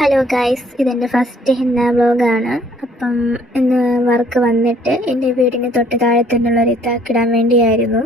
Hello guys, ഇതെൻ്റെ first henna വ്ലോഗാണ്. അപ്പം ഇന്ന് വർക്ക് വന്നിട്ട് എൻ്റെ വീടിന് തൊട്ട് താഴെ തന്നെയുള്ളൊരു ഇതാക്കിടാൻ വേണ്ടിയായിരുന്നു.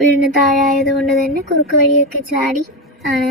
വീടിന് താഴെ ആയതുകൊണ്ട് തന്നെ കുറുക്ക് വഴിയൊക്കെ ചാടി ആണ്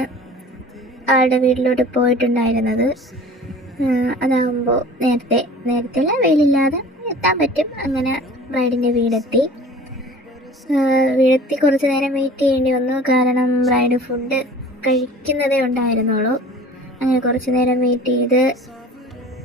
ആളുടെ വീട്ടിലോട്ട് പോയിട്ടുണ്ടായിരുന്നത്. അതാകുമ്പോൾ നേരത്തെയുള്ള വെയിലില്ലാതെ എത്താൻ പറ്റും. അങ്ങനെ ബ്രൈഡിൻ്റെ വീടെത്തി കുറച്ച് നേരം വെയിറ്റ് ചെയ്യേണ്ടി വന്നു. കാരണം ബ്രൈഡ് ഫുഡ് കഴിക്കുന്നതേ ഉണ്ടായിരുന്നുള്ളൂ. അങ്ങനെ കുറച്ച് നേരം വെയിറ്റ് ചെയ്ത്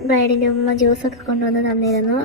ബ്രൈഡിൻ്റെ ഉമ്മ ജ്യൂസൊക്കെ കൊണ്ടുവന്ന് തന്നിരുന്നു.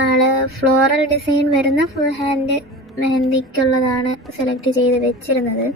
ആൾ ഫ്ലോറൽ ഡിസൈൻ വരുന്ന ഫുൾ ഹാൻഡ് മെഹന്തിക്കുള്ളതാണ് സെലക്ട് ചെയ്ത് വെച്ചിരുന്നത്.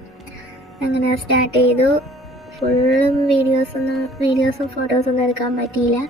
അങ്ങനെ സ്റ്റാർട്ട് ചെയ്തു. ഫുള്ളും വീഡിയോസും ഫോട്ടോസൊന്നും എടുക്കാൻ പറ്റിയില്ല.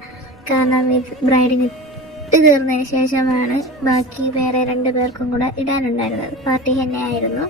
കാരണം ബ്രൈഡിന് ഇട്ട് തീർന്നതിന് ശേഷമാണ് ബാക്കി വേറെ 2 പേർക്കും കൂടെ ഇടാനുണ്ടായിരുന്നത്. പാർട്ടി തന്നെ ആയിരുന്നു.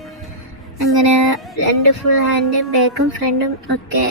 അങ്ങനെ 2 ഫുൾ ഹാൻഡ് ബാക്കും ഫ്രണ്ടും ഒക്കെ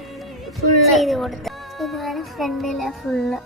ഫുൾ ചെയ്ത് കൊടുത്തു. ഇതാണ് ഫ്രണ്ടിലെ ഫുള്ള്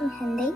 മെഹന്തി.